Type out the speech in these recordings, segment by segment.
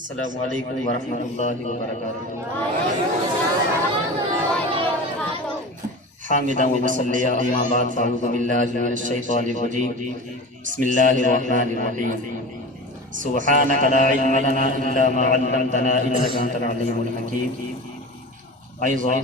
السلام علیکم ورحمۃ اللہ وبرکاتہ۔ حامدا و مصلیا اما بعد فاعوذ باللہ من الشیطان الرجیم بسم اللہ الرحمن الرحیم سبحانک لا علم لنا الا ما علمتنا انک انت العلیم الحکیم ایضا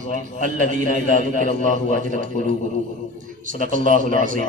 الذین اذا ذکر اللہ وجلت قلوبهم صدق اللہ العظیم۔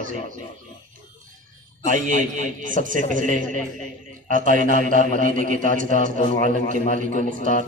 آئیے سب سے پہلے آقا انعامدار مدینے کے تاجدار دونوں عالم کے مالک و مختار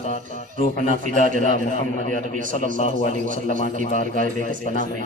روحنا فدا جناب محمد عربی صلی اللہ علیہ وسلم کی بارگاہ بے کس پناہ میں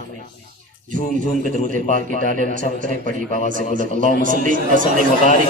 جھوم جھوم کے درود پاک کی ڈالے ان سب کرے پڑھی بآواز بلند اللہم صلی وسلم وبارک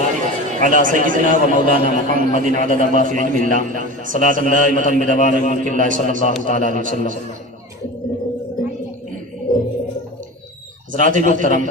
علی سیدنا و مولانا محمد عدد ما فی علم اللہ صلاۃ دائمۃ بدوام ملک اللہ صلی اللہ تعالی علیہ وسلم۔ حضرات محترم،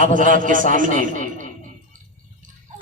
آپ حضرات کے سامنے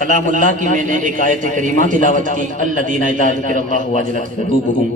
کلام اللہ کی میں نے ایک آیت کریمہ تلاوت کی، الذین اذا ذکر اللہ وجلت قلوبهم،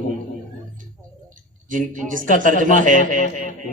جس کا ترجمہ ہے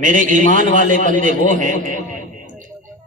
میرے ایمان والے بندے وہ ہیں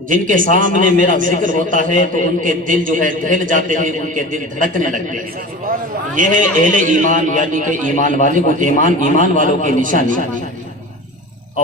جن کے سامنے میرا ذکر ہوتا ہے تو ان کے دل جو ہے دہل جاتے ہیں، ان کے دل دھڑکنے لگتے ہیں۔ یہ ہے اہل ایمان، یعنی کہ ایمان والوں کی نشانی۔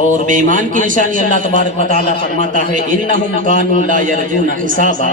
اور بے ایمان کی نشانی اللہ تبارک و تعالیٰ فرماتا ہے انہم کانوا لا یرجون حسابا،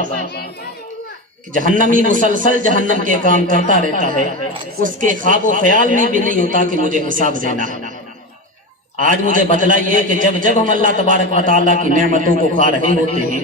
جہنمی مسلسل جہنم کے کام کرتا رہتا ہے، اس کے خواب و خیال میں بھی نہیں ہوتا کہ مجھے حساب دینا ہے۔ آج مجھے بتلائیے کہ جب ہم اللہ تبارک و تعالیٰ کی نعمتوں کو کھا رہے ہوتے ہیں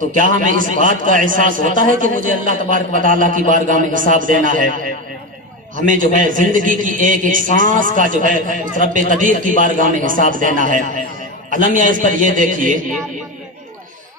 تو کیا ہمیں اس بات کا احساس ہوتا ہے کہ مجھے اللہ تبارک و تعالیٰ کی بارگاہ میں حساب دینا ہے؟ ہمیں جو ہے زندگی کی ایک ایک سانس کا جو ہے اس رب قدیر کی بارگاہ میں حساب دینا ہے۔ المیہ اس پر یہ دیکھیے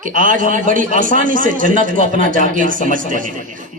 کہ آج ہم بڑی آسانی سے جنت کو اپنا جاگیر سمجھتے ہیں،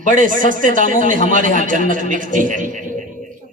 بڑے سستے داموں میں ہمارے ہاں جنت بکتی ہے۔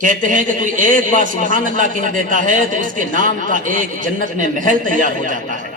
کہتے ہیں کہ کوئی ایک بار سبحان اللہ کہہ دیتا ہے تو اس کے نام کا ایک جنت میں محل تیار ہو جاتا ہے۔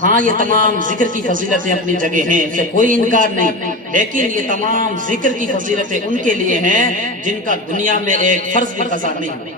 ہاں یہ تمام ذکر کی فضیلتیں اپنی جگہ ہیں، اسے کوئی انکار نہیں، لیکن یہ تمام ذکر کی فضیلتیں ان کے لیے ہیں جن کا دنیا میں ایک فرض بھی قضا نہیں۔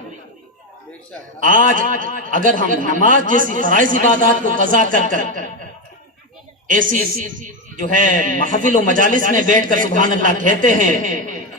آج اگر ہم نماز جیسی فرائض عبادات کو قضا کر ایسی جو ہے محفل و مجالس میں بیٹھ کر سبحان اللہ کہتے ہیں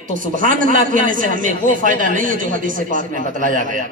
تو سبحان اللہ کہنے سے ہمیں وہ فائدہ نہیں ہے جو حدیث پاک میں بتلایا گیا۔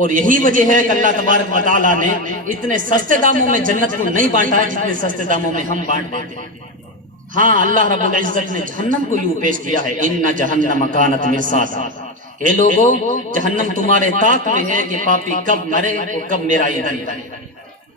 اور یہی وجہ ہے کہ اللہ تبارک و تعالیٰ نے اتنے سستے داموں میں جنت کو نہیں بانٹا ہے جتنے سستے داموں میں ہم بانٹ دیتے ہیں۔ ہاں اللہ رب العزت نے جہنم کو یوں پیش کیا ہے ان جہنم کانت مرصادا، کہ لوگوں جہنم تمہارے طاق میں ہے کہ پاپی کب مرے اور کب میرا ایندھن بنے۔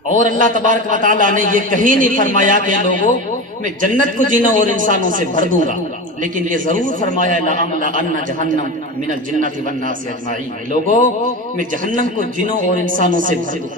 اور اللہ تبارک و تعالیٰ نے یہ کہیں نہیں فرمایا کہ لوگوں میں جنت کو جنوں اور انسانوں سے بھر دوں گا، لیکن یہ ضرور فرمایا لَأَمْلَأَنَّ جَهَنَّمَ مِنَ الْجِنَّةِ وَالنَّاسِ أَجْمَعِينَ، لوگوں میں جہنم کو جنوں اور انسانوں سے بھر دوں۔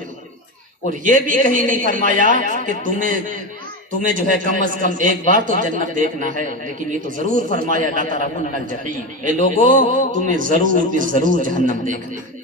اور یہ بھی کہیں نہیں فرمایا کہ تمہیں جو ہے کم از کم ایک بار تو جنت دیکھنا ہے، لیکن یہ تو ضرور فرمایا لَتَرَوُنَّ الْجَحِيمَ، اے لوگوں تمہیں ضرور جہنم دیکھنا ہے۔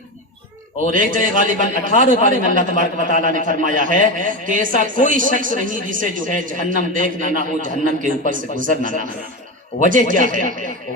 اور ایک جگہ غالباً 18 پارے میں اللہ تبارک و تعالیٰ نے فرمایا ہے کہ ایسا کوئی شخص نہیں جسے جو ہے جہنم دیکھنا نہ ہو، جہنم کے اوپر سے گزرنا نہ ہو۔ وجہ کیا ہے؟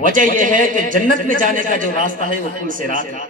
وجہ یہ ہے کہ جنت میں جانے کا جو راستہ ہے وہ پل صراط ہے،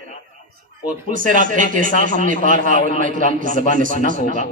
اور پل صراط ہے کیسا؟ ہم نے بارہا علماء کرام کی زبان سنا ہوگا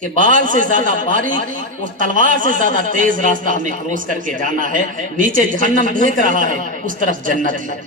کہ بال سے زیادہ باریک اور تلوار سے زیادہ تیز راستہ ہمیں کروس کر کے جانا ہے۔ نیچے جہنم دیکھ رہا ہے، اس طرف جنت ہے۔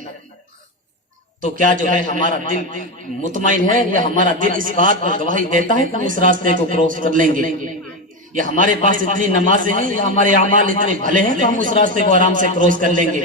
تو کیا جو ہے ہمارا دل مطمئن ہے یا ہمارا دل اس بات پر گواہی دیتا ہے کہ ہم اس راستے کو کراس کر لیں گے؟ یا ہمارے پاس اتنی نمازیں ہیں یا ہمارے اعمال اتنے بھلے ہیں کہ ہم اس راستے کو آرام سے کراس کر لیں گے؟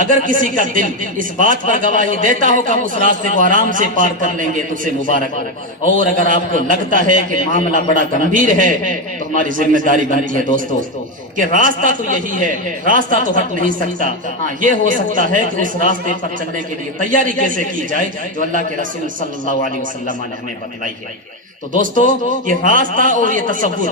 اگر کسی کا دل اس بات پر گواہی دیتا ہو کہ ہم اس راستے کو آرام سے پار کر لیں گے تو اسے مبارک ہو۔ اور اگر آپ کو لگتا ہے کہ معاملہ بڑا گمبھیر ہے تو ہماری ذمہ داری بنتی ہے دوستو کہ راستہ تو یہی ہے، راستہ تو ہٹ نہیں سکتا۔ ہاں یہ ہو سکتا ہے کہ اس راستے پر چلنے کے لیے تیاری کیسے کی جائے جو اللہ کے رسول صلی اللہ علیہ وسلم نے ہمیں بتلائی ہے۔ تو دوستو یہ راستہ اور یہ تصور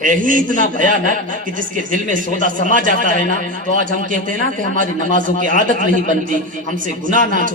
ہے ہی اتنا بھیانک کہ جس کے دل میں سودا سما جاتا ہے نا، تو آج ہم کہتے ہیں نا کہ ہماری نمازوں کی عادت نہیں بنتی، ہم سے گناہ نہیں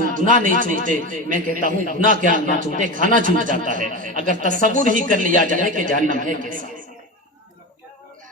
چھوٹتے۔ میں کہتا ہوں گناہ کیا نہ چھوٹے، کھانا چھوٹ جاتا ہے۔ اگر تصور ہی کر لیا جائے کہ جہنم ہے کیسا،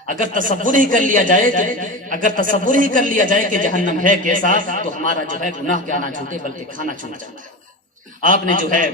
اگر تصور ہی کر لیا جائے کہ جہنم ہے کیسا، تو ہمارا جو ہے گناہ کیا نہ چھوٹے بلکہ کھانا چھوٹ جاتا ہے۔ آپ نے جو ہے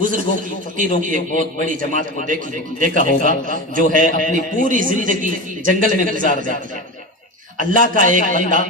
بزرگوں کی، فقیروں کی ایک بہت بڑی جماعت کو دیکھا ہوگا جو ہے اپنی پوری زندگی جنگل میں گزار دیتی ہے۔ اللہ کا ایک بندہ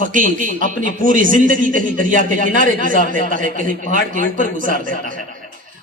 فقیر اپنی پوری زندگی کہیں دریا کے کنارے گزار دیتا ہے، کہیں پہاڑ کے اوپر گزار دیتا ہے۔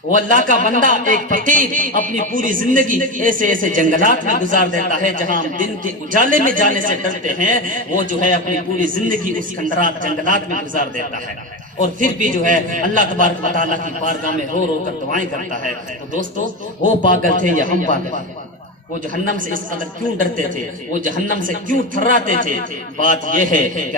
وہ اللہ کا بندہ ایک فقیر اپنی پوری زندگی ایسے ایسے جنگلات میں گزار دیتا ہے جہاں ہم دن کے اجالے میں جانے سے ڈرتے ہیں، وہ جو ہے اپنی پوری زندگی اس کھنڈرات جنگلات میں گزار دیتا ہے، اور پھر بھی جو ہے اللہ تبارک و تعالیٰ کی بارگاہ میں رو رو کر دعائیں کرتا ہے۔ تو دوستو، وہ پاگل تھے یا ہم پاگل ہیں؟ وہ جہنم سے اس قدر کیوں ڈرتے تھے؟ وہ جہنم سے کیوں تھراتے تھے؟ بات یہ ہے کہ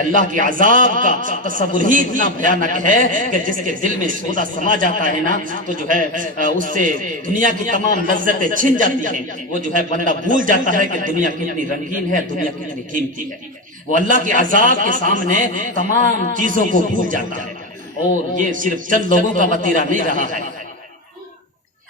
اللہ کے عذاب کا تصور ہی اتنا بھیانک ہے کہ جس کے دل میں سودا سما جاتا ہے نا، تو جو ہے اس سے دنیا کی تمام لذتیں چھن جاتی ہیں۔ وہ جو ہے بندہ بھول جاتا ہے کہ دنیا کتنی رنگین ہے، دنیا کتنی قیمتی ہے۔ وہ اللہ کے عذاب کے سامنے تمام چیزوں کو بھول جاتا ہے۔ اور یہ صرف چند لوگوں کا وتیرہ نہیں رہا ہے،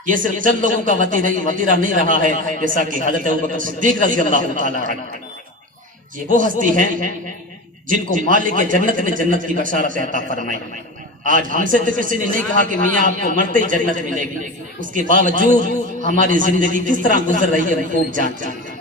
یہ صرف چند لوگوں کا وتیرہ نہیں رہا ہے، جیسا کہ حضرت ابوبکر صدیق رضی اللہ تعالیٰ عنہ، یہ وہ ہستی ہیں جن کو مالک جنت نے جنت کی بشارت عطا فرمائی۔ آج ہم سے تو کسی نے نہیں کہا کہ میاں آپ کو مرتے ہی جنت ملے گی، اس کے باوجود ہماری زندگی کس طرح گزر رہی ہے ہم خوب جانتے ہیں۔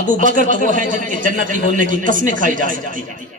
ابو بکر تو وہ ہیں جن کے جنتی ہونے کی قسمیں کھائی جا سکتی ہیں۔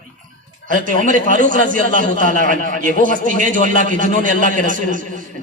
حضرت عمر فاروق رضی اللہ تعالیٰ عنہ، یہ وہ ہستی ہیں جو جنہوں نے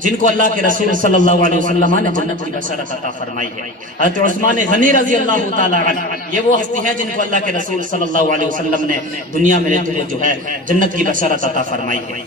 جن کو اللہ کے رسول صلی اللہ علیہ وسلم نے جنت کی بشارت عطا فرمائی ہے۔ حضرت عثمان غنی رضی اللہ تعالیٰ عنہ، یہ وہ ہستی ہیں جن کو اللہ کے رسول صلی اللہ علیہ وسلم نے دنیا میں رہتے ہوئے جو ہے جنت کی بشارت عطا فرمائی ہے۔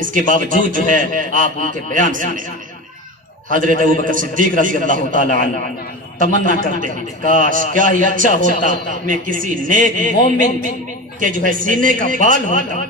اس کے باوجود جو ہے آپ ان کے بیان سنیں۔ حضرت ابوبکر صدیق رضی اللہ تعالیٰ عنہ تمنا کرتے ہیں، کاش کیا ہی اچھا ہوتا میں کسی نیک مومن کہ جو ہے سینے کا بال ہوتا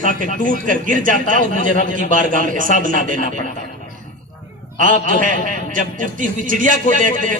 تاکہ ٹوٹ کر گر جاتا اور مجھے رب کی بارگاہ میں حساب نہ دینا پڑتا۔ آپ جو ہے جب اڑتی ہوئی چڑیا کو دیکھتے ہیں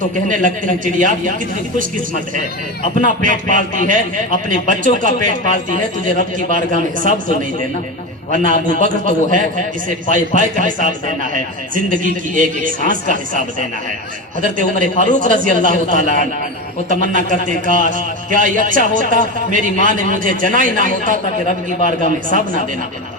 تو کہنے لگتے ہیں چڑیا کتنی خوش قسمت ہے، اپنا پیٹ پالتی ہے، اپنے بچوں کا پیٹ پالتی ہے، تجھے رب کی بارگاہ میں حساب تو نہیں دینا۔ ورنہ ابو بکر تو وہ ہے جسے پائے پائے کا حساب دینا ہے، زندگی کی ایک ایک سانس کا حساب دینا ہے۔ حضرت عمر فاروق رضی اللہ تعالیٰ عنہ وہ تمنا کرتے ہیں، کاش کیا ہی اچھا ہوتا میری ماں نے مجھے جنا ہی نہ ہوتا تاکہ رب کی بارگاہ میں حساب نہ دینا پڑتا۔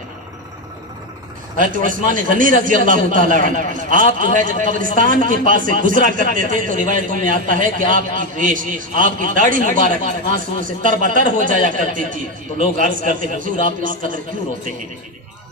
حضرت عثمان غنی رضی اللہ تعالیٰ عنہ، آپ جو ہے جب قبرستان کے پاس سے گزرا کرتے تھے تو روایتوں میں آتا ہے کہ آپ کی ریش، آپ کی داڑھی مبارک آنسوؤں سے تربتر ہو جایا کرتی تھی، تو لوگ عرض کرتے حضور آپ اس قدر کیوں روتے ہیں؟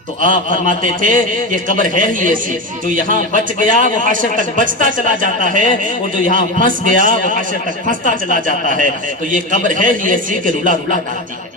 تو آپ فرماتے تھے یہ قبر ہے ہی ایسی، جو یہاں بچ گیا وہ حشر تک بچتا چلا جاتا ہے، اور جو یہاں پھنس گیا وہ حشر تک پھنستا چلا جاتا ہے۔ تو یہ قبر ہے ہی ایسی کہ رلا رلا ڈالتی ہے۔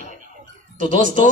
تو دوستو،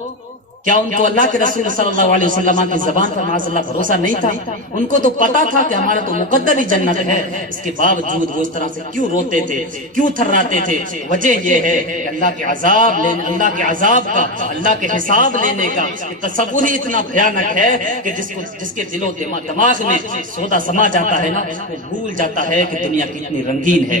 کیا ان کو اللہ کے رسول صلی اللہ علیہ وسلم کی زبان پر معاذ اللہ بھروسہ نہیں تھا؟ ان کو تو پتا تھا کہ ہمارا تو مقدر ہی جنت ہے، اس کے باوجود وہ اس طرح سے کیوں روتے تھے، کیوں تھراتے تھے؟ وجہ یہ ہے کہ اللہ کے عذاب کا، اللہ کے حساب لینے کا تصور ہی اتنا بھیانک ہے کہ جس کے دل و دماغ میں سودا سما جاتا ہے نا، وہ بھول جاتا ہے کہ دنیا کتنی رنگین ہے۔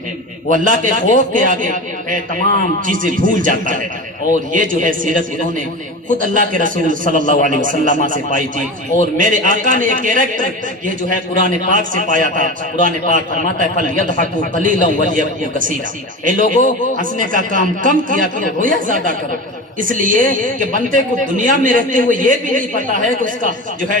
وہ اللہ کے خوف کے آگے ہے تمام چیزیں بھول جاتا ہے۔ اور یہ جو ہے سیرت انہوں نے خود اللہ کے رسول صلی اللہ علیہ وسلم سے پائی تھی، اور میرے آقا نے ایک کیریکٹر یہ جو ہے قرآن پاک سے پایا تھا۔ قرآن پاک فرماتا ہے فَلْيَضْحَكُوا قَلِيلًا وَلْيَبْكُوا كَثِيرًا، اے لوگو ہنسنے کا کام کم کیا کرو، رویا زیادہ کرو، اس لیے کہ بندے کو دنیا میں رہتے ہوئے یہ بھی نہیں پتا ہے کہ اس کا جو ہے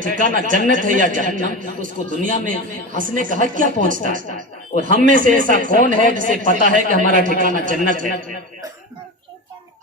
ٹھکانہ جنت ہے یا جہنم، تو اس کو دنیا میں ہنسنے کا حق کیا پہنچتا ہے؟ اور ہم میں سے ایسا کون ہے جسے پتا ہے کہ ہمارا ٹھکانہ جنت ہے؟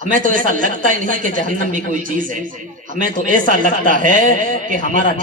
ہمیں تو ایسا لگتا ہی نہیں کہ جہنم بھی کوئی چیز ہے، ہمیں تو ایسا لگتا ہے کہ ہمارا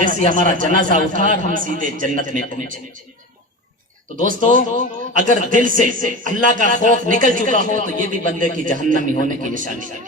جنازہ اٹھا اور ہم سیدھے جنت میں پہنچے۔ تو دوستو، اگر دل سے اللہ کا خوف نکل چکا ہو تو یہ بھی بندے کی جہنمی ہونے کی نشانی ہے۔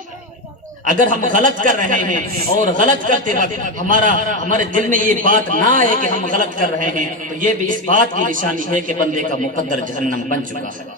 اگر ہم غلط کر رہے ہیں اور غلط کرتے وقت ہمارے دل میں یہ بات نہ آئے کہ ہم غلط کر رہے ہیں، تو یہ بھی اس بات کی نشانی ہے کہ بندے کا مقدر جہنم بن چکا ہے۔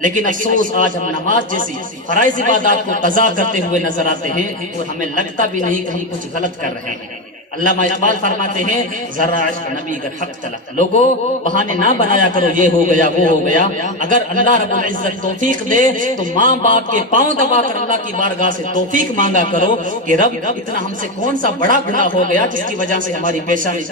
لیکن افسوس آج ہم نماز جیسی فرائض عبادات کو قضا کرتے ہوئے نظر آتے ہیں اور ہمیں لگتا بھی نہیں کہ ہم کچھ غلط کر رہے ہیں۔ علامہ اقبال فرماتے ہیں ذرا عشق نبی اگر حق تلا، لوگو بہانے نہ بنایا کرو یہ ہو گیا وہ ہو گیا۔ اگر اللہ رب العزت توفیق دے تو ماں باپ کے پاؤں دبا کر اللہ کی بارگاہ سے توفیق مانگا کرو کہ رب اتنا ہم سے کون سا بڑا گناہ ہو گیا جس کی وجہ سے ہماری پیشانی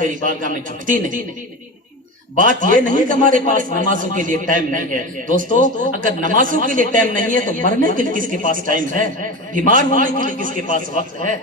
تیری بارگاہ میں جھکتی نہیں۔ بات یہ نہیں کہ ہمارے پاس نمازوں کے لیے ٹائم نہیں ہے دوستو، اگر نمازوں کے لیے ٹائم نہیں ہے تو مرنے کے لیے کس کے پاس ٹائم ہے؟ بیمار ہونے کے لیے کس کے پاس وقت ہے؟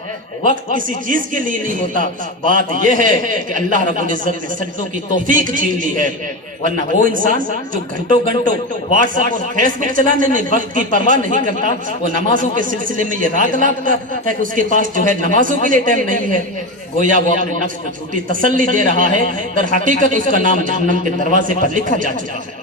وقت کسی چیز کے لیے نہیں ہوتا۔ بات یہ ہے کہ اللہ رب العزت نے سجدوں کی توفیق چھین لی ہے، ورنہ وہ انسان جو گھنٹوں گھنٹوں واٹس ایپ اور فیس بک چلانے میں وقت کی پرواہ نہیں کرتا، وہ نمازوں کے سلسلے میں یہ راگ لاپ کرتا ہے کہ اس کے پاس جو ہے نمازوں کے لیے ٹائم نہیں ہے، گویا وہ اپنے نفس کو جھوٹی تسلی دے رہا ہے، در حقیقت اس کا نام جہنم کے دروازے پر لکھا جا چکا ہے۔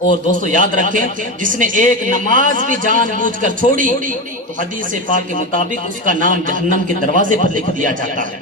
اور دوستو یاد رکھیں، جس نے ایک نماز بھی جان بوجھ کر چھوڑی تو حدیث پاک کے مطابق اس کا نام جہنم کے دروازے پر لکھ دیا جاتا ہے۔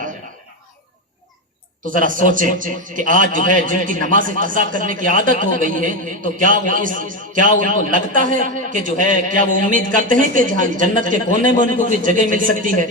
تو ذرا سوچیں کہ آج جو ہے جن کی نماز قضا کرنے کی عادت ہو گئی ہے تو کیا ان کو لگتا ہے کہ جو ہے، کیا وہ امید کرتے ہیں کہ جہاں جنت کے کونے میں ان کو کوئی جگہ مل سکتی ہے؟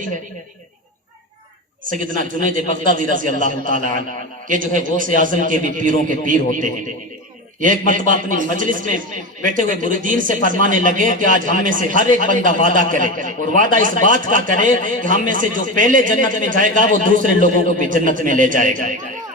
سیدنا جنید بغدادی رضی اللہ تعالیٰ عنہ کہ جو ہے غوث اعظم کے بھی پیروں کے پیر ہوتے ہیں، یہ ایک مرتبہ اپنی مجلس میں بیٹھے ہوئے مریدین سے فرمانے لگے کہ آج ہم میں سے ہر ایک بندہ وعدہ کرے، اور وعدہ اس بات کا کرے کہ ہم میں سے جو پہلے جنت میں جائے گا وہ دوسرے لوگوں کو بھی جنت میں لے جائے گا۔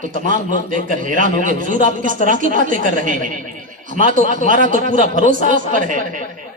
تو تمام لوگ دیکھ کر حیران ہو گئے، حضور آپ کس طرح کی باتیں کر رہے ہیں؟ ہمارا تو پورا بھروسہ آپ پر ہے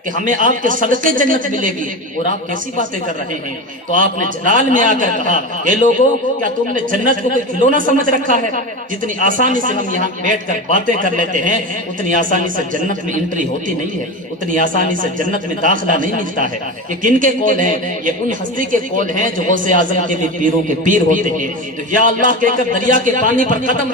کہ ہمیں آپ کے صدقے جنت ملے گی، اور آپ کیسی باتیں کر رہے ہیں؟ تو آپ نے جلال میں آ کر کہا، اے لوگوں، کیا تم نے جنت کو کوئی کھلونا سمجھ رکھا ہے؟ جتنی آسانی سے ہم یہاں بیٹھ کر باتیں کر لیتے ہیں اتنی آسانی سے جنت میں انٹری ہوتی نہیں ہے، اتنی آسانی سے جنت میں داخلہ نہیں ملتا ہے۔ یہ کن کے قول ہیں؟ یہ ان ہستی کے قول ہیں جو غوث اعظم کے بھی پیروں کے پیر ہوتے ہیں، تو یا اللہ کہہ کر دریا کے پانی پر قدم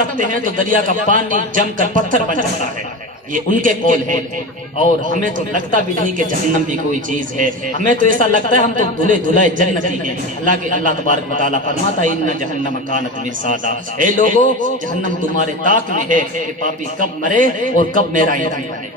رکھتے ہیں تو دریا کا پانی جم کر پتھر بن جاتا ہے۔ یہ ان کے قول ہے، اور ہمیں تو لگتا بھی نہیں کہ جہنم بھی کوئی چیز ہے، ہمیں تو ایسا لگتا ہے ہم تو دھلے دھلائے جنتی ہیں۔ اللہ تبارک و تعالیٰ فرماتا ہے ان جہنم کانت مرصادا، اے لوگو جہنم تمہارے طاق میں ہے کہ پاپی کب مرے اور کب میرا ایندھن بنے۔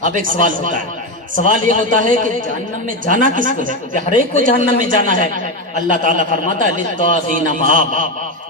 اب ایک سوال ہوتا ہے، سوال یہ ہوتا ہے کہ جہنم میں جانا کس کو ہے؟ کہ ہر ایک کو جہنم میں جانا ہے؟ اللہ تعالیٰ فرماتا ہے للطاغین مآب،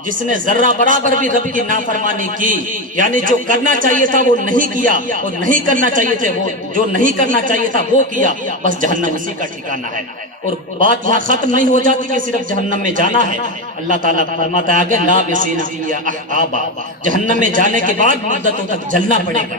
جس نے ذرہ برابر بھی رب کی نافرمانی کی، یعنی جو کرنا چاہیے تھا وہ نہیں کیا، اور نہیں کرنا چاہیے تھے وہ جو نہیں کرنا چاہیے تھا وہ کیا، بس جہنم اسی کا ٹھکانہ ہے۔ اور بات یہاں ختم نہیں ہو جاتی کہ صرف جہنم میں جانا ہے، اللہ تعالیٰ فرماتا ہے آگے لابسین فیہا احقابا، جہنم میں جانے کے بعد مدتوں تک جلنا پڑے گا۔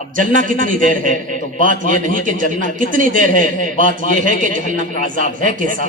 اب جلنا کتنی دیر ہے؟ تو بات یہ نہیں کہ جلنا کتنی دیر ہے، بات یہ ہے کہ جہنم کا عذاب ہے کیسا۔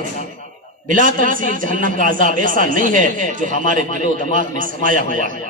بلا تمثیل جہنم کا عذاب ایسا نہیں ہے جو ہمارے دل و دماغ میں سمایا ہوا ہے۔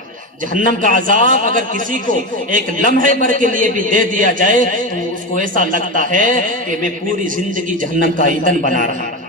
جہنم کا عذاب اگر کسی کو ایک لمحے بھر کے لیے بھی دے دیا جائے تو اس کو ایسا لگتا ہے کہ میں پوری زندگی جہنم کا ایندھن بنا رہا ہوں۔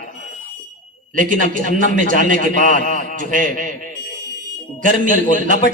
لیکن اب جہنم میں جانے کے بعد جو ہے گرمی اور لپٹ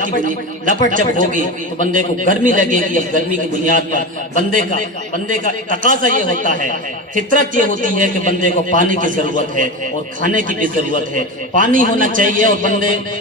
جب ہوگی تو بندے کو گرمی لگے گی۔ اب گرمی کی بنیاد پر بندے کا تقاضا یہ ہوتا ہے، فطرت یہ ہوتی ہے کہ بندے کو پانی کی ضرورت ہے اور کھانے کی بھی ضرورت ہے، پانی ہونا چاہیے، اور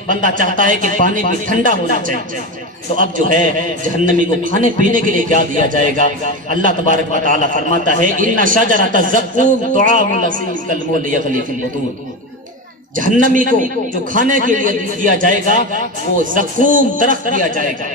بندہ چاہتا ہے کہ پانی بھی ٹھنڈا ہونا چاہیے۔ تو اب جو ہے جہنمی کو کھانے پینے کے لیے کیا دیا جائے گا؟ اللہ تبارک و تعالیٰ فرماتا ہے ان شجرۃ الزقوم طعام الاسیم کالمہل یغلی فی البطون، جہنمی کو جو کھانے کے لیے دیا جائے گا وہ زقوم درخت دیا جائے گا۔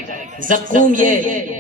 زقوم یہ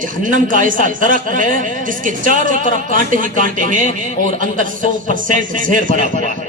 جہنم کا ایسا درخت ہے جس کے چاروں طرف کانٹے ہی کانٹے ہیں اور اندر 100% زہر بھرا ہوا ہے۔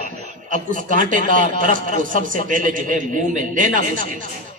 اب اس کانٹے دار درخت کو سب سے پہلے جو ہے منہ میں لینا مشکل ہے،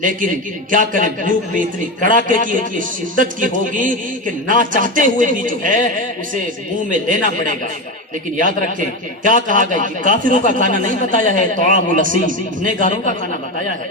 لیکن کیا کریں، بھوک میں اتنی کڑاکے کی اتنی شدت کی ہوگی کہ نہ چاہتے ہوئے بھی جو ہے اسے منہ میں لینا پڑے گا۔ لیکن یاد رکھیں کیا کہا گیا، یہ کافروں کا کھانا نہیں بتایا ہے، طعام الاسیم گنہگاروں کا کھانا بتایا ہے،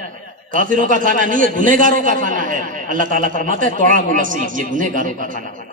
کافروں کا کھانا نہیں ہے، گنہگاروں کا کھانا ہے۔ اللہ تعالیٰ فرماتا ہے طعام الاسیم، یہ گنہگاروں کا کھانا ہے۔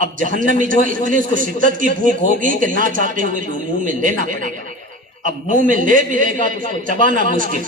اب جہنمی جو ہے اتنی اس کو شدت کی بھوک ہوگی کہ نہ چاہتے ہوئے بھی منہ میں لینا پڑے گا۔ اب منہ میں لے بھی لے گا تو اس کو چبانا مشکل،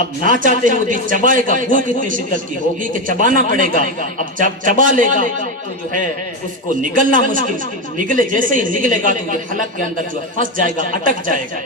اب نہ چاہتے ہوئے بھی چبائے گا، بھوک اتنی شدت کی ہوگی کہ چبانا پڑے گا۔ اب جب چبا لے گا تو جو ہے اس کو نگلنا مشکل، جیسے ہی نگلے گا تو یہ حلق کے اندر جو ہے پھنس جائے گا، اٹک جائے گا۔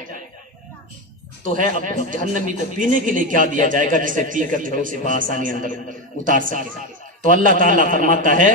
تو ہے اب جہنمی کو پینے کے لیے کیا دیا جائے گا جسے پی کر جو ہے اسے بآسانی اندر اتار سکے؟ تو اللہ تعالیٰ فرماتا ہے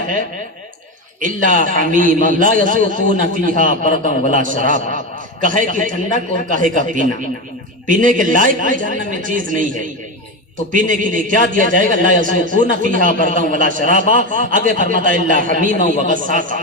الا حمیم لا یذوقون فیہا بردا ولا شرابا، کہے کی ٹھنڈک اور کہے کا پینا، پینے کے لائق بھی جہنم میں چیز نہیں ہے۔ تو پینے کے لیے کیا دیا جائے گا؟ لا یذوقون فیہا بردا ولا شرابا، آگے فرماتا ہے الا حمیما وغساقا،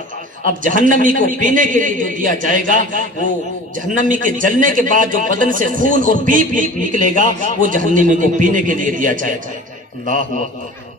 اب جہنمی کو پینے کے لیے جو دیا جائے گا وہ جہنمی کے جلنے کے بعد جو بدن سے خون اور پیپ نکلے گا وہ جہنمی کو پینے کے لیے دیا جائے گا۔ اللہ اکبر۔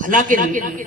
حالانکہ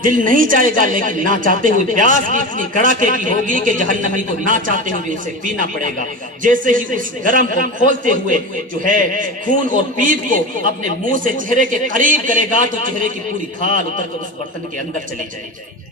دل نہیں چاہے گا، لیکن نہ چاہتے ہوئے پیاس بھی اتنی کڑاکے کی ہوگی کہ جہنمی کو نہ چاہتے ہوئے اسے پینا پڑے گا۔ جیسے ہی اس گرم کو کھولتے ہوئے جو ہے خون اور پیپ کو اپنے منہ سے چہرے کے قریب کرے گا تو چہرے کی پوری کھال اتر کر اس برتن کے اندر چلی جائے گی،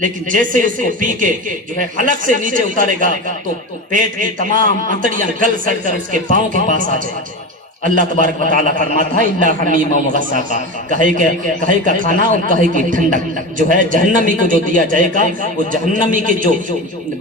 لیکن جیسے اس کو پی کے جو ہے حلق سے نیچے اتارے گا تو پیٹ کی تمام انتڑیاں گل سڑ کر اس کے پاؤں کے پاس آ جائے گی۔ اللہ تبارک و تعالیٰ فرماتا ہے اللہ حمیم و غساقا، کہے کا کھانا اور کہے کی ٹھنڈک جو ہے جہنمی کو جو دیا جائے گا وہ جہنمی کے جو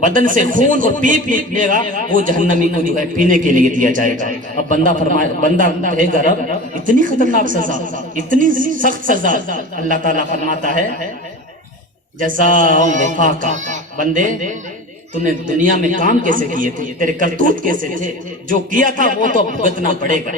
بدن سے خون اور پیپ نکلے گا وہ جہنمی کو جو ہے پینے کے لیے دیا جائے گا۔ اب بندہ کہے گا رب اتنی خطرناک سزا، اتنی سخت سزا، اللہ تعالیٰ فرماتا ہے جزاء وفاقا، بندے تو نے دنیا میں کام کیسے کیے تھے، تیرے کرتوت کیسے تھے، جو کیا تھا وہ تو اب بھگتنا پڑے گا۔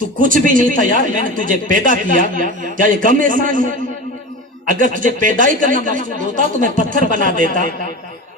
تو کچھ بھی نہیں تھا یار، میں نے تجھے پیدا کیا، کیا یہ کم احسان ہے؟ اگر تجھے پیدائی کرنا مقصود ہوتا تو میں پتھر بنا دیتا،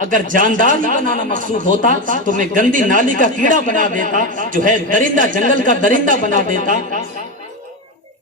اگر جاندار ہی بنانا مقصود ہوتا تو میں گندی نالی کا کیڑا بنا دیتا، جو ہے درندہ جنگل کا درندہ بنا دیتا۔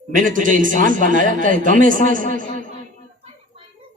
میں نے تجھے انسان بنایا، کیا یہ کم احسان ہے؟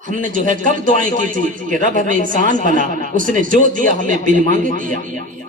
ہم نے جو ہے کب دعائیں کی تھی کہ رب ہمیں انسان بنا، اس نے جو دیا ہمیں بن مانگے دیا۔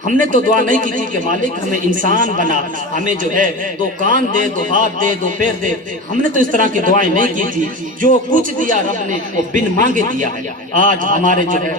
ہم نے تو دعا نہیں کی تھی کہ مالک ہمیں انسان بنا، ہمیں جو ہے دو کان دے، دو ہاتھ دے، دو پیر دے، ہم نے تو اس طرح کی دعائیں نہیں کی تھی۔ جو کچھ دیا رب نے وہ بن مانگے دیا ہے۔ آج ہمارے جو ہے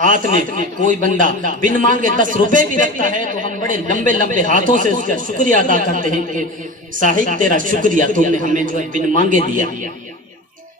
ہاتھ میں کوئی بندہ بن مانگے 10 روپے بھی رکھتا ہے تو ہم بڑے لمبے لمبے ہاتھوں سے اس کا شکریہ ادا کرتے ہیں کہ صاحب تیرا شکریہ، تم نے ہمیں جو ہے بن مانگے دیا۔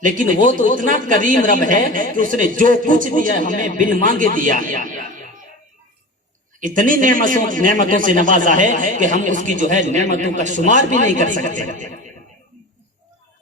لیکن وہ تو اتنا کریم رب ہے کہ اس نے جو کچھ دیا ہمیں بن مانگے دیا، اتنی نعمتوں سے نوازا ہے کہ ہم اس کی جو ہے نعمتوں کا شمار بھی نہیں کر سکتے۔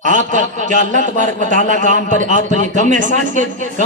آپ کا کیا اللہ تبارک و تعالیٰ کا آپ پر یہ کم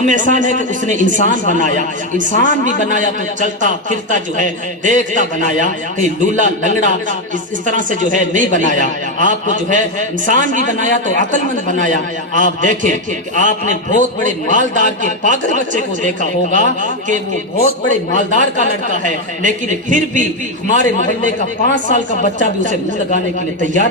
احسان ہے کہ اس نے انسان بنایا، انسان بھی بنایا تو چلتا پھرتا جو ہے دیکھتا بنایا، کہیں لولا لنگڑا اس طرح سے جو ہے نہیں بنایا۔ آپ کو جو ہے انسان بھی بنایا تو عقل مند بنایا۔ آپ دیکھیں کہ آپ نے بہت بڑے مالدار کے پاگل بچے کو دیکھا ہوگا کہ وہ بہت بڑے مالدار کا لڑکا ہے، لیکن پھر بھی ہمارے محلے کا 5 سال کا بچہ بھی اسے منہ لگانے کے لیے تیار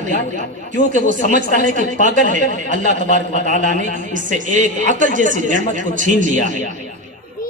نہیں ہوتا، کیونکہ وہ سمجھتا ہے کہ پاگل ہے۔ اللہ تبارک و تعالیٰ نے اس سے ایک عقل جیسی نعمت کو چھین لیا ہے۔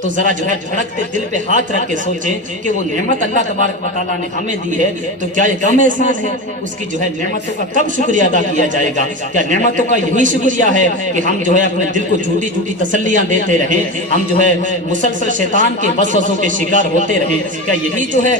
تو ذرا جو ہے دھڑکتے دل پہ ہاتھ رکھ کے سوچیں کہ وہ نعمت اللہ تبارک و تعالیٰ نے ہمیں دی ہے تو کیا یہ کم احسان ہے؟ اس کی جو ہے نعمتوں کا کب شکریہ ادا کیا جائے گا؟ کیا نعمتوں کا یہی شکریہ ہے کہ ہم جو ہے اپنے دل کو جھوٹی جھوٹی تسلیاں دیتے رہیں، ہم جو ہے مسلسل شیطان کے وسوسوں کے شکار ہوتے رہیں؟ کیا یہی جو ہے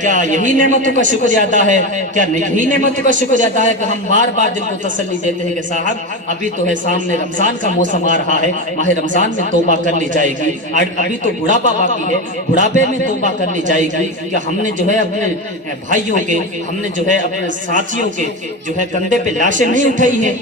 کیا یہی نعمتوں کا شکریہ ادا ہے؟ کیا یہی نعمتوں کا شکریہ ادا ہے کہ ہم بار بار دل کو تسلی دیتے ہیں کہ صاحب ابھی تو ہے سامنے رمضان کا موسم آ رہا ہے، ماہ رمضان میں توبہ کر لی جائے گی، ابھی تو بڑھاپا باقی ہے، بڑھاپے میں توبہ کر لی جائے گی۔ کہ ہم نے جو ہے اپنے بھائیوں کے، ہم نے جو ہے اپنے ساتھیوں کے جو ہے کندھے پہ لاشیں نہیں اٹھائی ہیں،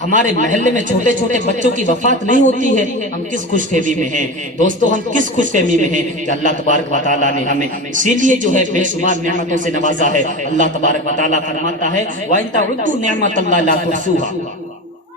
ہمارے محلے میں چھوٹے چھوٹے بچوں کی وفات نہیں ہوتی ہے، ہم کس خوش فہمی میں ہیں دوستو، ہم کس خوش فہمی میں ہیں کہ اللہ تبارک و تعالیٰ نے ہمیں اسی لیے جو ہے بے شمار نعمتوں سے نوازا ہے۔ اللہ تبارک و تعالیٰ فرماتا ہے وَإِن تَعُدُّوا نِعْمَتَ اللَّهِ لَا تُحْصُوهَا،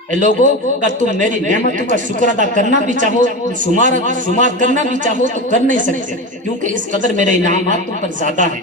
اے لوگوں اگر تم میری نعمتوں کا شکر ادا کرنا بھی چاہو، شمار کرنا بھی چاہو تو کر نہیں سکتے، کیونکہ اس قدر میرے انعامات تم پر زیادہ ہیں۔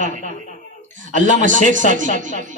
علامہ شیخ سعدی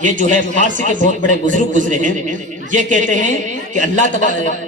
یہ جو ہے فارسی کے بہت بڑے بزرگ گزرے ہیں، یہ کہتے ہیں کہ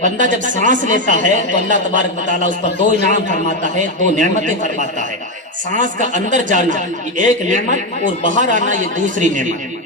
بندہ جب سانس لیتا ہے تو اللہ تبارک و تعالیٰ اس پر 2 انعام فرماتا ہے، 2 نعمتیں فرماتا ہے۔ سانس کا اندر جانا یہ ایک نعمت اور باہر آنا یہ دوسری نعمت۔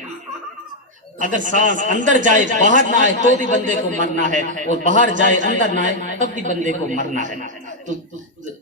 اگر سانس اندر جائے باہر نہ آئے تو بھی بندے کو مرنا ہے، اور باہر جائے اندر نہ آئے تب بھی بندے کو مرنا ہے۔ تو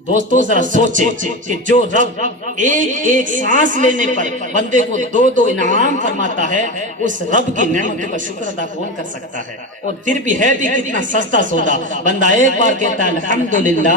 دوستو ذرا سوچیں کہ جو رب ایک ایک سانس لینے پر بندے کو 2 انعام فرماتا ہے، اس رب کی نعمتوں کا شکر ادا کون کر سکتا ہے؟ اور پھر بھی ہے بھی کتنا سستا سودا، بندہ ایک بار کہتا ہے الحمدللہ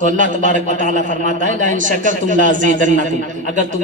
تو اللہ تبارک و تعالیٰ فرماتا ہے لَإِن شَكَرْتُمْ لَأَزِيدَنَّكُمْ، اگر تم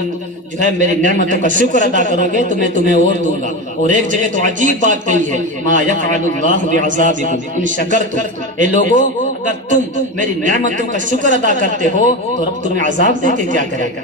جو ہے میری نعمتوں کا شکر ادا کرو گے تو میں تمہیں اور دوں گا۔ اور ایک جگہ تو عجیب بات کہی ہے مَا يَفْعَلُ اللَّهُ بِعَذَابِكُمْ إِن شَكَرْتُمْ، اے لوگوں اگر تم میری نعمتوں کا شکر ادا کرتے ہو تو رب تمہیں عذاب دے کے کیا کرے گا؟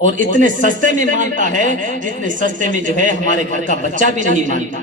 اور اتنے سستے میں مانتا ہے جتنے سستے میں جو ہے ہمارے گھر کا بچہ بھی نہیں مانتا۔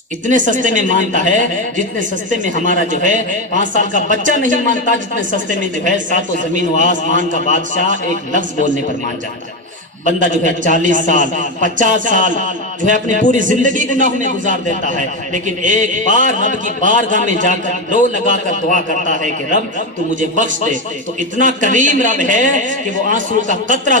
اتنے سستے میں مانتا ہے جتنے سستے میں ہمارا جو ہے 5 سال کا بچہ نہیں مانتا، جتنے سستے میں جو ہے 7 زمین و آسمان کا بادشاہ ایک لفظ بولنے پر مان جاتا ہے۔ بندہ جو ہے 40 سال 50 سال جو ہے اپنی پوری زندگی گناہوں میں گزار دیتا ہے، لیکن ایک بار رب کی بارگاہ میں جا کر لو لگا کر دعا کرتا ہے کہ رب تو مجھے بخش دے، تو اتنا کریم رب ہے کہ وہ آنسو کا قطرہ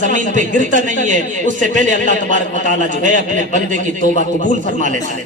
زمین پہ گرتا نہیں ہے، اس سے پہلے اللہ تبارک و تعالیٰ جو ہے اپنے بندے کی توبہ قبول فرما لیتا ہے۔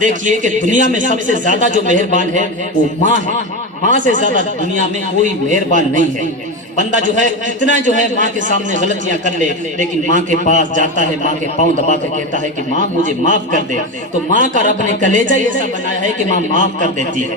دیکھیے کہ دنیا میں سب سے زیادہ جو مہربان ہے وہ ماں ہے، ماں سے زیادہ دنیا میں کوئی مہربان نہیں ہے۔ بندہ جو ہے کتنا جو ہے ماں کے سامنے غلطیاں کر لے، لیکن ماں کے پاس جاتا ہے، ماں کے پاؤں دبا کے کہتا ہے کہ ماں مجھے معاف کر دے، تو ماں کا رب نے کلیجہ ایسا بنایا ہے کہ ماں معاف کر دیتی ہے۔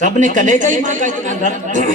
رب نے کلیجہ ہی ماں کا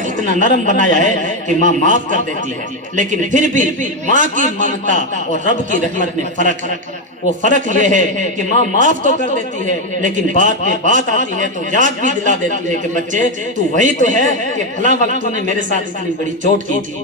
اتنا نرم بنایا ہے کہ ماں معاف کر دیتی ہے، لیکن پھر بھی ماں کی ممتا اور رب کی رحمت میں فرق ہے۔ وہ فرق یہ ہے کہ ماں معاف تو کر دیتی ہے، لیکن بات پہ بات آتی ہے تو یاد بھی دلا دیتی ہے کہ بچے تو وہی تو ہے کہ فلاں وقت تو نے میرے ساتھ اتنی بڑی چوٹ کی تھی۔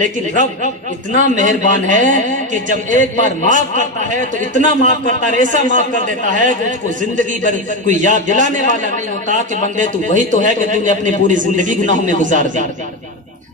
لیکن رب اتنا مہربان ہے کہ جب ایک بار معاف کرتا ہے تو اتنا معاف کرتا ہے، ایسا معاف کر دیتا ہے کہ اس کو زندگی بھر کوئی یاد دلانے والا نہیں ہوتا کہ بندے تو وہی تو ہے کہ تم نے اپنی پوری زندگی گناہوں میں گزار دی،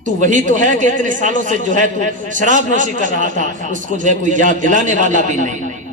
تو وہی تو ہے کہ اتنے سالوں سے جو ہے تو شراب نوشی کر رہا تھا، اس کو جو ہے کوئی یاد دلانے والا بھی نہیں۔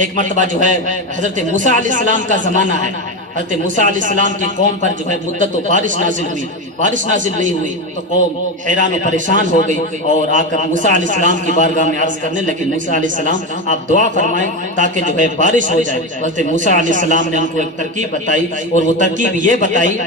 ایک مرتبہ جو ہے حضرت موسیٰ علیہ السلام کا زمانہ ہے، حضرت موسیٰ علیہ السلام کی قوم پر جو ہے مدت و بارش نازل ہوئی، بارش نازل نہیں ہوئی تو قوم حیران و پریشان ہو گئی اور آ کر موسیٰ علیہ السلام کی بارگاہ میں عرض کرنے لگے موسیٰ علیہ السلام آپ دعا فرمائیں تاکہ جو ہے بارش ہو جائے۔ حضرت موسیٰ علیہ السلام نے ان کو ایک ترکیب بتائی اور وہ ترکیب یہ بتائی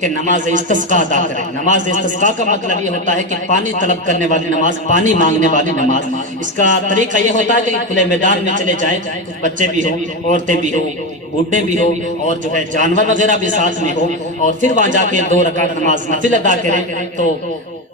کہ نماز استسقاء ادا کریں۔ نماز استسقاء کا مطلب یہ ہوتا ہے کہ پانی طلب کرنے والی نماز، پانی مانگنے والی نماز۔ اس کا طریقہ یہ ہوتا ہے کہ کھلے میدان میں چلے جائیں، کچھ بچے بھی ہوں، عورتیں بھی ہوں، بوڑھے بھی ہوں اور جو ہے جانور وغیرہ بھی ساتھ میں ہو، اور پھر وہاں جا کے 2 رکعت نماز نفل ادا کریں، تو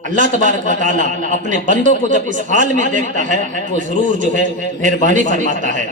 اللہ تبارک و تعالیٰ اپنے بندوں کو جب اس حال میں دیکھتا ہے وہ ضرور جو ہے مہربانی فرماتا ہے۔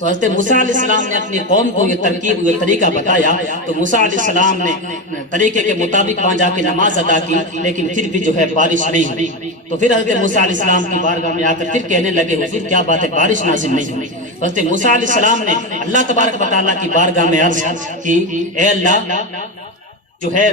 تو حضرت موسیٰ علیہ السلام نے اپنی قوم کو یہ ترکیب، یہ طریقہ بتایا، تو موسیٰ علیہ السلام نے طریقے کے مطابق وہاں جا کے نماز ادا کی، لیکن پھر بھی جو ہے بارش نہیں ہوئی۔ تو پھر حضرت موسیٰ علیہ السلام کی بارگاہ میں آ کر پھر کہنے لگے حضور کیا بات ہے بارش نازل نہیں ہوئی؟ حضرت موسیٰ علیہ السلام نے اللہ تبارک و تعالیٰ کی بارگاہ میں عرض کی اے اللہ جو ہے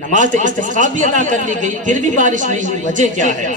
نماز استسقاء بھی ادا کر لی گئی پھر بھی بارش نہیں ہوئی، وجہ کیا ہے؟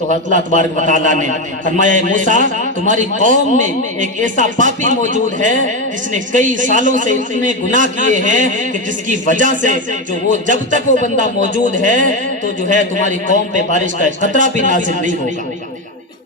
تو اللہ تبارک و تعالیٰ نے فرمایا اے موسیٰ تمہاری قوم میں ایک ایسا پاپی موجود ہے جس نے کئی سالوں سے اتنے گناہ کیے ہیں کہ جس کی وجہ سے جو وہ جب تک وہ بندہ موجود ہے تو جو ہے تمہاری قوم پہ بارش کا قطرہ بھی نازل نہیں ہوگا۔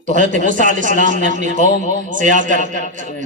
تو حضرت موسیٰ علیہ السلام نے اپنی قوم سے آ کر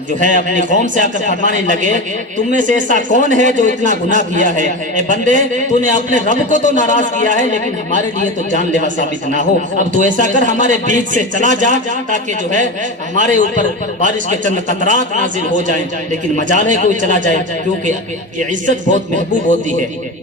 جو ہے اپنی قوم سے آ کر فرمانے لگے تم میں سے ایسا کون ہے جو اتنا گناہ کیا ہے؟ اے بندے تو نے اپنے رب کو تو ناراض کیا ہے لیکن ہمارے لیے تو جان لیوا ثابت نہ ہو، اب تو ایسا کر ہمارے بیچ سے چلا جا تاکہ جو ہے ہمارے اوپر بارش کے چند قطرات نازل ہو جائیں، لیکن مجال ہے کوئی چلا جائے کیونکہ یہ عزت بہت محبوب ہوتی ہے۔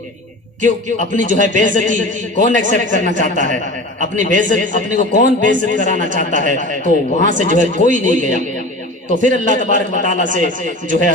کیوں اپنی جو ہے بے عزتی کون ایکسپٹ کرنا چاہتا ہے؟ اپنی بے عزت اپنے کو کون بے عزت کرانا چاہتا ہے؟ تو وہاں سے جو ہے کوئی نہیں گیا۔ تو پھر اللہ تبارک و تعالیٰ سے جو ہے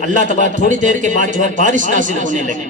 اللہ تبارک تھوڑی دیر کے بعد جو ہے بارش نازل ہونے لگی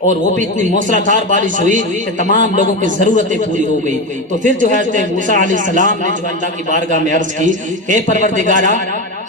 اور وہ بھی اتنی موسلادھار بارش ہوئی کہ تمام لوگوں کی ضرورتیں پوری ہو گئی۔ تو پھر جو ہے موسیٰ علیہ السلام نے جو اللہ کی بارگاہ میں عرض کی کہ پروردگارا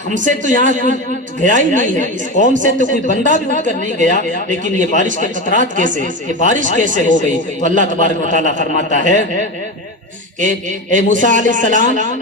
ہم سے تو یہاں کوئی گیا ہی نہیں ہے، اس قوم سے تو کوئی بندہ بھی اٹھ کر نہیں گیا، لیکن یہ بارش کے قطرات کیسے، یہ بارش کیسے ہو گئی؟ تو اللہ تبارک و تعالیٰ فرماتا ہے کہ اے موسیٰ علیہ السلام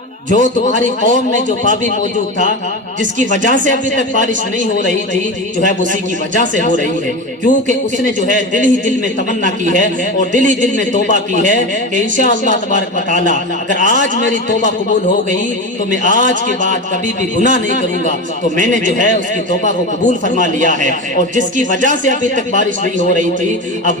جو تمہاری قوم میں جو پاپی موجود تھا جس کی وجہ سے ابھی تک بارش نہیں ہو رہی تھی جو ہے اسی کی وجہ سے ہو رہی ہے، کیونکہ اس نے جو ہے دل ہی دل میں تمنا کی ہے اور دل ہی دل میں توبہ کی ہے کہ انشاءاللہ تبارک و تعالیٰ اگر آج میری توبہ قبول ہو گئی تو میں آج کے بعد کبھی بھی گناہ نہیں کروں گا۔ تو میں نے جو ہے اس کی توبہ کو قبول فرما لیا ہے اور جس کی وجہ سے ابھی تک بارش نہیں ہو رہی تھی اب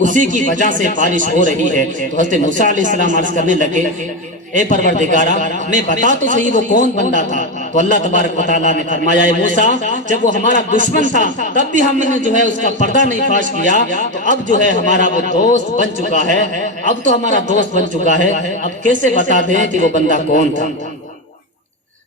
اسی کی وجہ سے بارش ہو رہی ہے۔ تو حضرت موسیٰ علیہ السلام عرض کرنے لگے اے پروردگارا ہمیں بتا تو صحیح وہ کون بندہ تھا؟ تو اللہ تبارک و تعالیٰ نے فرمایا اے موسیٰ جب وہ ہمارا دشمن تھا تب بھی ہم نے جو ہے اس کا پردہ نہیں فاش کیا، تو اب جو ہے ہمارا وہ دوست بن چکا ہے، اب تو ہمارا دوست بن چکا ہے، اب کیسے بتا دیں کہ وہ بندہ کون تھا؟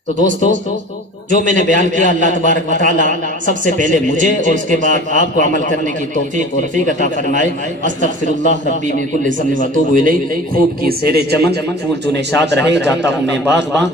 تو دوستو جو میں نے بیان کیا اللہ تبارک و تعالیٰ سب سے پہلے مجھے اور اس کے بعد آپ کو عمل کرنے کی توفیق اور رفیق عطا فرمائے۔ استغفر اللہ ربی من کل ذنب و اتوب الیہ۔ خوب کی سیر چمن پھول چونے شاد رہے، جاتا ہوں میں باغ باں